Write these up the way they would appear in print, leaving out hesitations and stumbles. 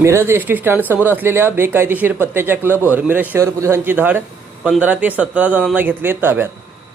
Miraj ST stand समोर असलेल्या बेकायदेशीर पत्त्याच्या क्लबवर मिरज शहर पोलिसांची धाड. 15 ते 17 जणांना घेतले ताब्यात.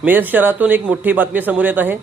मिरज शहरातून एक मोठी बातमी समोर येत आहे.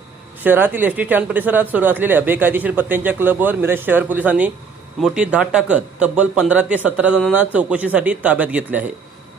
शहरातील एसटी स्टँड परिसरात सुरू असलेल्या बेकायदेशीर पत्त्यांच्या क्लबवर मिरज शहर पोलिसांनी मोठी धाड टाकत तब्बल 15 ते 17 जणांना चौकशीसाठी ताब्यात घेतले आहे.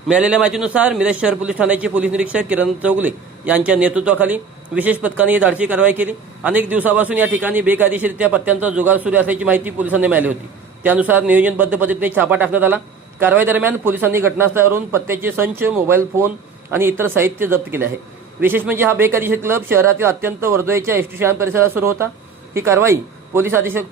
मिळालेल्या माहितीनुसार मिरज शहर पोलीस ठाण्याचे पोलीस निरीक्षक किरण चौगुले यांच्या नेतृत्वाखाली विशेष पथकाने ही धाडसी कारवाई केली. अनेक दिवसापासून या ठिकाणी बेकायदेशीरित्या पत्त्यांचा जुगार सुरू असल्याची माहिती पोलिसांनी मिळाली होती. त्यानुसार नियोजनबद्ध पद्धतीने छापा टाकण्यात आला. कारवाई दरम्यान पोलिसांनी घटनास्थळावरून पत्त्याचे संच, मोबाईल फोन आणि इतर साहित्य जप्त केले आहे. विशेष म्हणजे हा बेकायदेशीर क्लब शहरातील अत्यंत वर्दळीच्या एसटी स्टँड परिसरात सुरू होता. ही कारवाई पोलीस अधीक्षक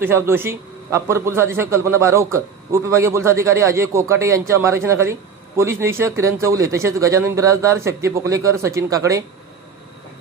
तुषार जोशी, अप्पर पोलीस अधीक्षक कल्पना बारावकर, उपविभागीय पोलीस अधिकारी अजय कोकाटे यांच्या मार्गदर्शनाखाली पोलीस निरीक्षक किरण चौगुले तसेच गजानन बिराजदार, शक्ती पोकलेकर, सचिन काकडे,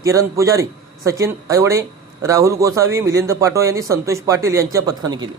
किरण पुजारी, सचिन ऐवडे, राहुल गोसावी, मिलिंद पाटो यांनी संतोष पाटील यांच्या पथकाने केली.